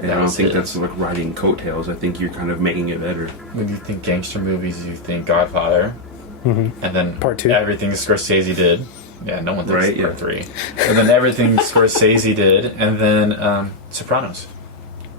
And I don't think that's like riding coattails. I think you're kind of making it better. When you think gangster movies, you think Godfather, and then Part 2. Everything Scorsese did. Yeah, no one thinks Right, Part 3. And then everything Scorsese did, and then Sopranos.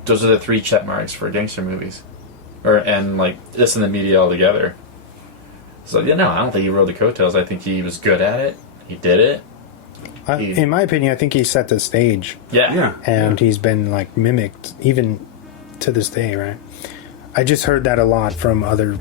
Those are the 3 check marks for gangster movies, and like this in the media altogether. So yeah, no, I don't think he rode the coattails. I think he was good at it. He did it. In my opinion, I think he set the stage. Yeah. And he's been like mimicked even to this day, right? I just heard that a lot from other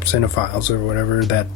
cinephiles or whatever that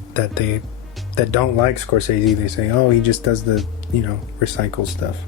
don't like Scorsese. They say, "Oh, he just does the recycle stuff."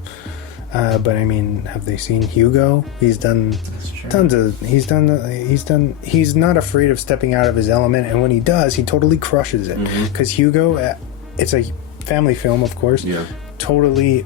But I mean, have they seen Hugo? He's done tons of. He's not afraid of stepping out of his element, and when he does, he totally crushes it. Because Hugo, it's a family film, of course. Yeah. Totally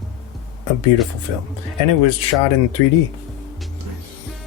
a beautiful film, and it was shot in 3D.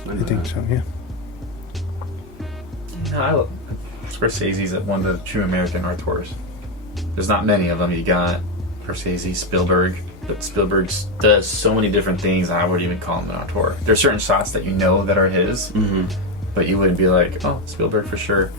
I think so. Yeah. No, Scorsese's one of the true American auteurs. There's not many of them. You got Scorsese, Spielberg, but Spielberg does so many different things. I wouldn't even call him an auteur. There's certain shots that that are his, but you wouldn't be like, oh, Spielberg for sure.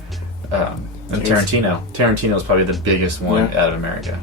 And Tarantino. Tarantino is probably the biggest one out of America.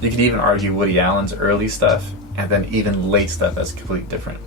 You could even argue Woody Allen's early stuff, and then even late stuff that's completely different.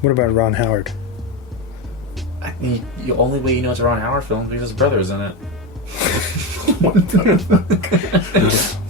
What about Ron Howard? The only way you know it's a Ron Howard film is because his brother's in it.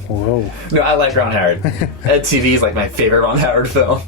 Whoa. No, I like Ron Howard. Ed TV is like my favorite Ron Howard film.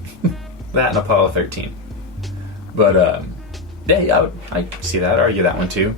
That and Apollo 13. But yeah, I see that. I'd argue that one too.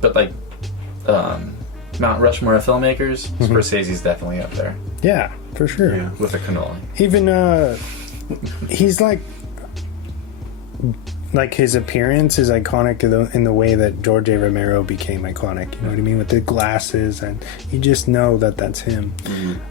But like Mount Rushmore of filmmakers, Scorsese's definitely up there. Yeah, for sure. Yeah, with a cannoli. Even he's like his appearance is iconic in the way that George A. Romero became iconic. You know what I mean? With the glasses, and you just know that that's him.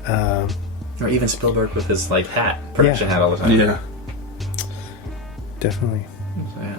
Or even Spielberg with his like hat, production hat all the time. Yeah, definitely. So, yeah.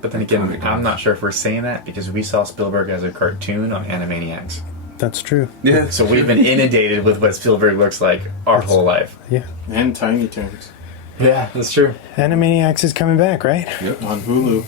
But then again, I'm not sure if we're saying that because we saw Spielberg as a cartoon on Animaniacs. That's true. Yeah. So we've been inundated with what Spielberg looks like our whole life. Yeah. And Tiny Toons. Yeah, that's true. Animaniacs is coming back, right? Yep. On Hulu.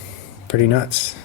Pretty nuts.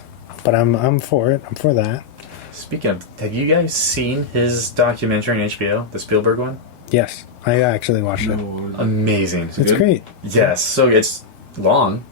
But I'm for it. I'm for that. Speaking of, have you guys seen his documentary on HBO, the Spielberg one? Yes. I actually watched it. Amazing. It's great. Yes. So it's long,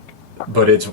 but it's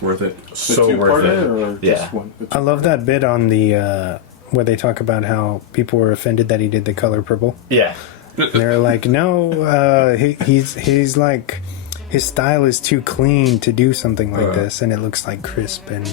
worth it. So worth it. Or just one? I love that bit on the where they talk about how people were offended that he did The Color Purple. Yeah. They're like, no, he's like, his style is too clean to do something like this, and it looks like crisp and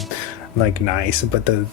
like nice, but the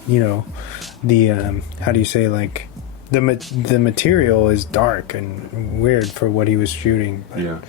how do you say, like the material is dark and weird for what he was shooting. But yeah.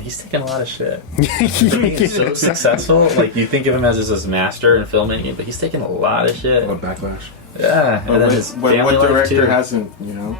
He's taking a lot of shit. He's so successful. Like, you think of him as his master in filmmaking, but he's taking a lot of shit. A lot of backlash. Yeah. And then his what director hasn't, Oh,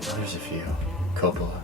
there's a few. Coppola.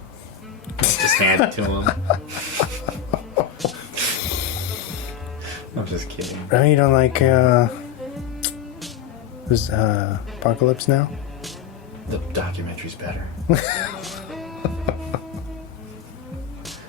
Just hand it to him. I'm just kidding. Oh, you don't like this Apocalypse Now? The documentary's better.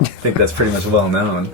I think that's pretty much well known.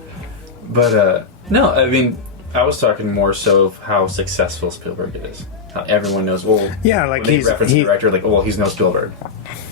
But no, I mean, I was talking more so of how successful Spielberg is. How everyone knows. Well, yeah, like when they reference the director, like, oh, well, he's no Spielberg.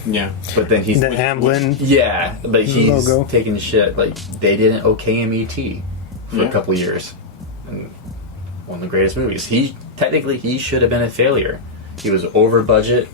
Yeah, but then he's the Amblin. Yeah, but he's logo. taking shit. Like, they didn't okay him ET for a couple years, and one of the greatest movies. He should have been a failure. He was over budget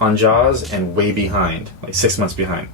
on Jaws and way behind, like 6 months behind.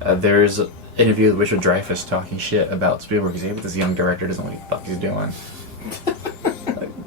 There's an interview with Richard Dreyfuss talking shit about Spielberg. He's like, this young director doesn't know what the fuck he's doing.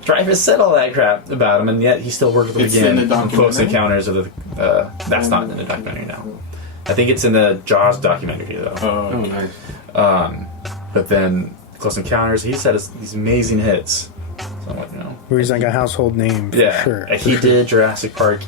Dreyfuss said all that crap about him, and yet he still worked with him again in Close Encounters of the... that's not in the documentary now. I think it's in the Jaws documentary, though. Oh, nice. But then Close Encounters, he said these amazing hits. So I'm like, where he's like a household name, for sure. He did Jurassic Park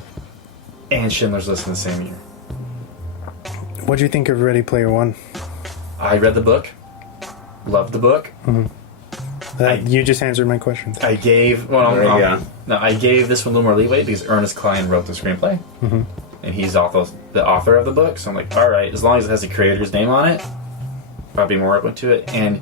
and Schindler's List in the same year. What do you think of Ready Player One? I read the book. Loved the book. Mm-hmm. You just answered my question. I gave I gave this one a little more leeway because Ernest Cline wrote the screenplay, and he's also the author of the book. So I'm like, all right, as long as it has the creator's name on it, I'll be more open to it. And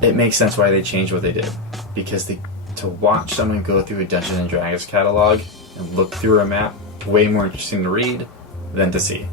it makes sense why they changed what they did, because to watch someone go through a Dungeons and Dragons catalog and look through a map, way more interesting to read than to see.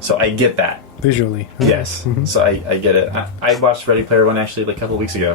So I get that. Visually. Yes. Mm-hmm. So I get it. I watched Ready Player One actually like a couple of weeks ago.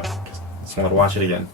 Just wanted to watch it again.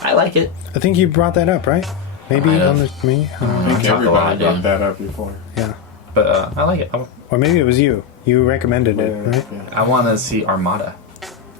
I like it. I think you brought that up, right? Maybe Might have. on the me. I think talk a lot, everybody brought yeah. that up before. Yeah. But I like it. Or maybe it was you. You recommended it, right? Yeah. I want to see Armada.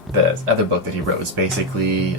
The other book that he wrote was basically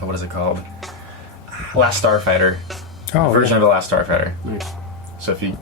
what is it called? Last Starfighter. Oh, Version yeah. of the Last Starfighter. Nice. So if you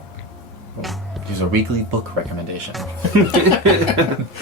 use a weekly book recommendation,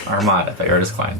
Armada by Ernest Cline.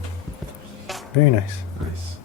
Very nice. Nice.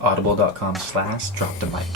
Audible.com/drop the mic.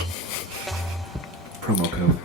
Promo code.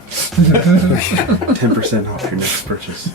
10% off your next purchase.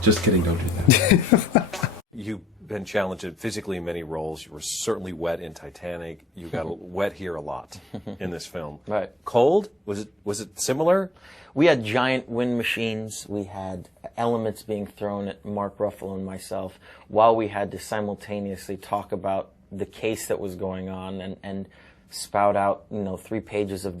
Just kidding, don't do that. You've been challenged physically in many roles. You were certainly wet in Titanic. You got wet here a lot in this film. Right. Cold? Was it similar? We had giant wind machines. We had elements being thrown at Mark Ruffalo and myself while we had to simultaneously talk about the case that was going on and spout out, 3 pages of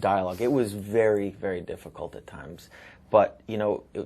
dialogue. It was very, very difficult at times. But,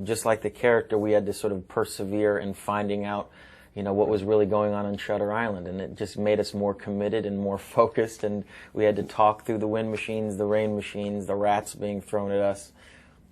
just like the character, we had to sort of persevere in finding out, what was really going on Shutter Island. And it just made us more committed and more focused. And we had to talk through the wind machines, the rain machines, the rats being thrown at us.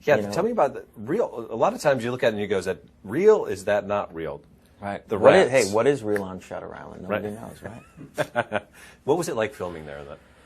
Yeah, tell me about the real. A lot of times you look at it and you go, is that real? Is that not real? Right. The What rats. what is real on Shutter Island? Nobody Right. knows, right? What was it like filming there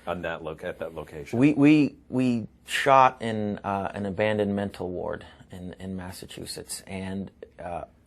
at that location? We shot in an abandoned mental ward in Massachusetts, and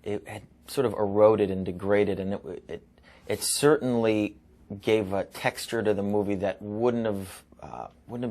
it had sort of eroded and degraded, and it certainly gave a texture to the movie that wouldn't have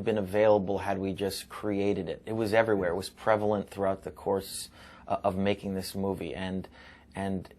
been available had we just created it. It was everywhere. It was prevalent throughout the course of making this movie, and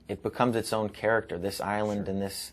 it becomes its own character. This island and this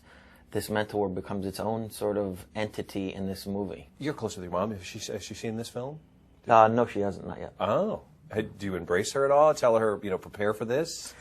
mental ward becomes its own sort of entity in this movie. You're close with your mom. Has she seen this film? No, she hasn't, not yet. Oh. Do you embrace her at all? Tell her, prepare for this?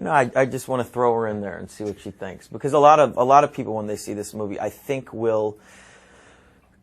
I just want to throw her in there and see what she thinks, because a lot of people, when they see this movie, I think will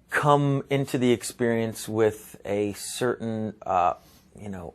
come into the experience with a certain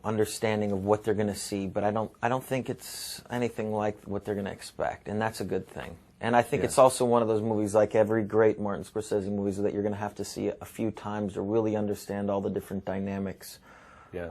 understanding of what they're going to see, but I don't think it's anything like what they're going to expect, and that's a good thing. And I think it's also one of those movies, like every great Martin Scorsese movies, that you're going to have to see a few times to really understand all the different dynamics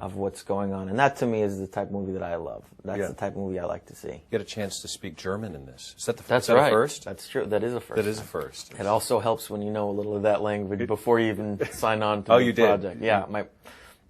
of what's going on. And that, to me, is the type of movie that I love. That's the type of movie I like to see. You get a chance to speak German in this. Is that the That's is that right. a first? That's true. That is a first. That is a first. It also helps when you know a little of that language before you even sign on to Oh, the you did? project. Yeah,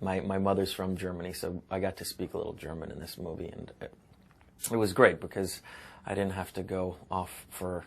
my mother's from Germany, so I got to speak a little German in this movie, and it was great because I didn't have to go off for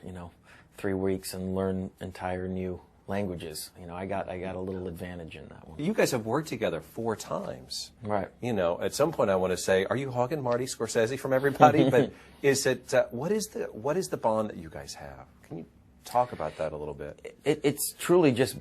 3 weeks and learn entire new languages. I got a little advantage in that one. You guys have worked together 4 times. Right. At some point I want to say, are you hogging Marty Scorsese from everybody? But is it, what is the bond that you guys have? Can you talk about that a little bit? It's truly just,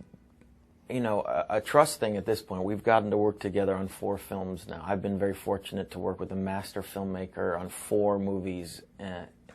a trust thing at this point. We've gotten to work together on 4 films now. I've been very fortunate to work with a master filmmaker on 4 movies,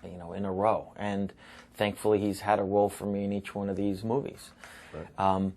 in a row. And thankfully he's had a role for me in each one of these movies. Right.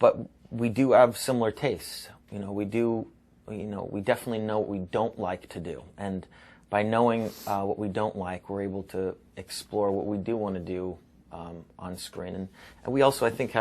But we do have similar tastes. We definitely know what we don't like to do. And by knowing what we don't like, we're able to explore what we do want to do on screen. And we also, I think,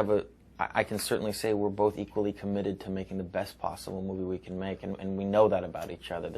I can certainly say we're both equally committed to making the best possible movie we can make, and we know that about each other.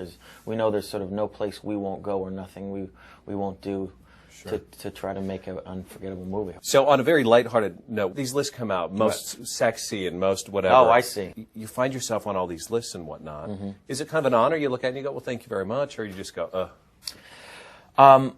We know there's sort of no place we won't go or nothing we won't do to try to make an unforgettable movie. So on a very lighthearted note, these lists come out, most sexy and most whatever. Oh, I see. You find yourself on all these lists and whatnot. Mm-hmm. Is it kind of an honor? You look at it and you go, well, thank you very much, or you just go, yeah,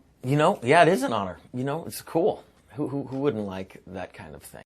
it is an honor. It's cool. Who wouldn't like that kind of thing?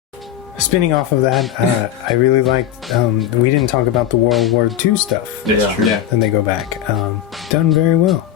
Spinning off of that, I really liked. We didn't talk about the World War II stuff. That's true. Yeah. Then they go back. Done very well.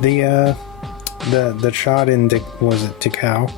The shot in Dachau,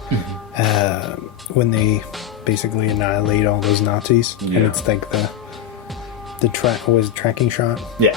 when they basically annihilate all those Nazis, and it's like the tracking shot. Yeah.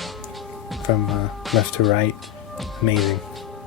From left to right. Amazing.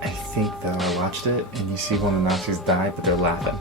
I think that I watched it, and you see one of the Nazis die, but they're laughing.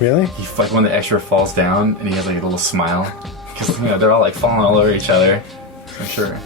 Really? Like when the extra falls down, and he has like a little smile, because they're all like falling all over each other. I'm sure.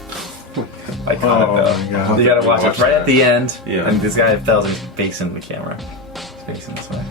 Iconic though. my God. You gotta watch it right at the end. Yeah. And this guy fell and he's facing the camera. He's facing this way.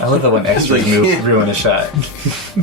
I love that when extras like- ruin a shot.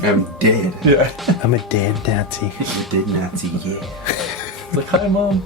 I'm dead. Yeah. I'm a dead Nazi. I'm a dead Nazi, yeah. It's like, hi, Mom.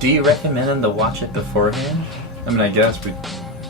Do you recommend them to watch it beforehand? I mean, I guess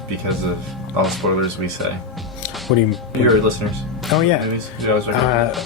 because of all the spoilers we say. What do you? Your listeners. Oh yeah. Movies, you always recommend.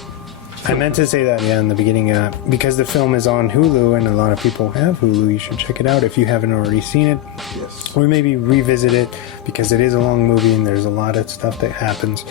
I meant to say that in the beginning because the film is on Hulu and a lot of people have Hulu. You should check it out if you haven't already seen it, Yes. or maybe revisit it because it is a long movie and there's a lot of stuff that happens.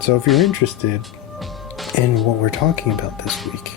So if you're interested in what we're talking about this week,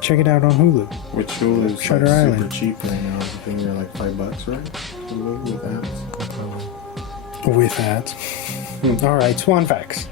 check it out on Hulu. Which Hulu is Shutter like Island. super cheap right now. I think they're like $5, right? Hulu with ads. With that, all right, Swan Facts.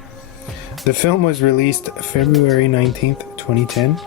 The film was released February 19th, 2010.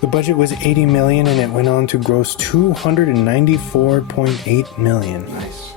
The budget was $80 million and it went on to gross $294.8 million. Nice.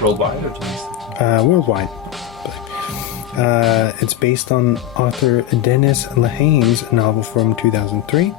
Worldwide or just? Worldwide. It's based on author Dennis Lehane's novel from 2003.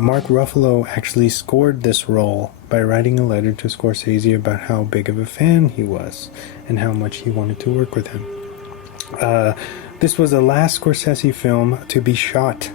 Mark Ruffalo actually scored this role by writing a letter to Scorsese about how big of a fan he was and how much he wanted to work with him. This was the last Scorsese film to be shot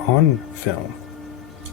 on film.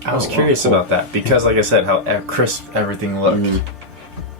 I was Oh, curious wow, cool. about that because, like I said, how crisp everything looked.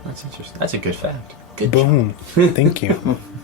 That's interesting. That's a good fact. Good job. Boom. Thank you.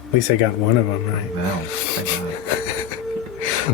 At least I got one of them right. Wow. Thank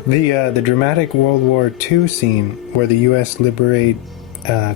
God. The dramatic World War II scene where the U.S. liberate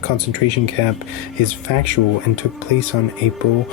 concentration camp is factual and took place on April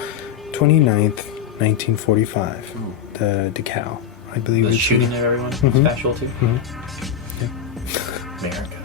29th, 1945. The Dachau, I believe. The it's shooting of everyone Mhm. special too. America.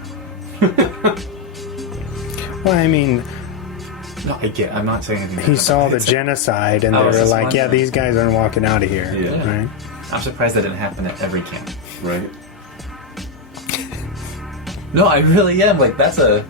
Well, I mean, No, I get. I'm not saying anything. he bad saw about the it. genocide and Oh, they it's were just like, one yeah, thing. these guys aren't walking out of here. Yeah. Right? I'm surprised that didn't happen at every camp. Right? No, I really am. Like that's to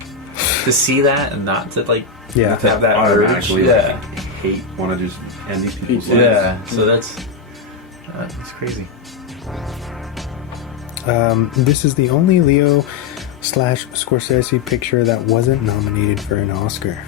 see that and not to like Yeah. have that urge. Automatically, Yeah. hate, want to just end these people's People. lives. Yeah. So that's crazy. This is the only Leo/Scorsese picture that wasn't nominated for an Oscar.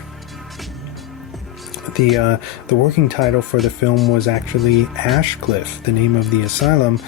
The working title for the film was actually Ashcliff, the name of the asylum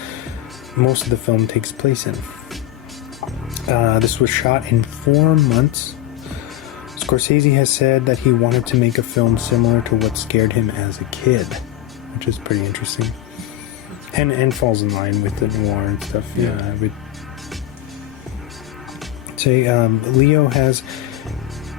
most of the film takes place in. This was shot in 4 months. Scorsese has said that he wanted to make a film similar to what scared him as a kid, which is pretty interesting. And falls in line with the noir and stuff. Yeah, I would say Leo has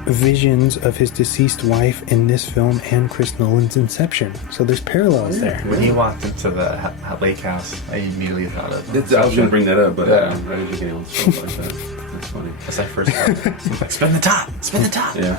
visions of his deceased wife in this film and Chris Nolan's Inception. So there's parallels there. When he walked into the lake house, I immediately thought of. I was going to bring that up, but Yeah. I didn't think anyone spoke like that. That's funny. That's my first thought. Like, spin the top! Spin the top! Yeah.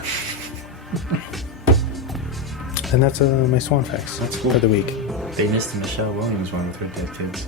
And that's my Swan Facts That's cool. for the week. They missed the Michelle Williams one with her dead kids.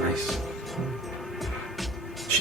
Nice.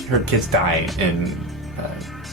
Her kids die in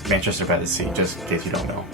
Manchester by the Sea, just in case you don't know.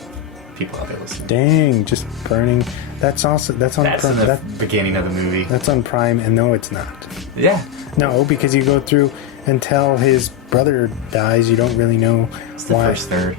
People out there listening. Dang, just burning. That's also that's on That's in Prime. the beginning of the movie. That's on Prime, and no, it's not. Yeah. No, because you go through until his brother dies. You don't really know It's the why. first third.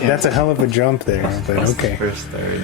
That's a hell of a jump there, but It's the okay. first third.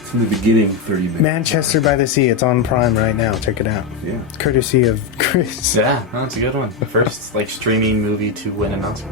It's in the beginning, 30 minutes. Manchester by the Sea. It's on Prime right now. Check it out. Yeah. Courtesy of Chris. Yeah, no, it's a good one. The first like streaming movie to win an Oscar.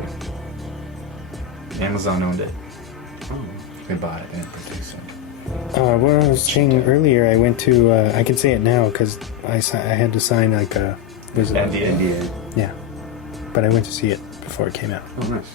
Amazon owned it. Oh. They bought it and produced it. What I was saying earlier, I went to. I can say it now because I had to sign like a. Was it NDA. NDA. Yeah, but I went to see it before it came out. Oh, nice.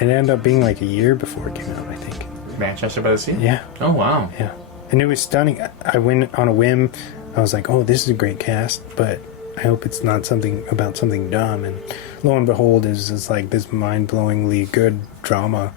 And it ended up being like a year before it came out, I think. Manchester by the Sea? Yeah. Oh, wow. Yeah, and it was stunning. I went on a whim. I was like, "Oh, this is a great cast," but I hope it's not something about something dumb. And lo and behold, it's like this mind-blowingly good drama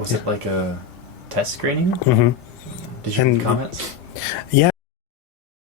Was it like a test screening? Mm-hmm. Did you And- get comments? Yeah,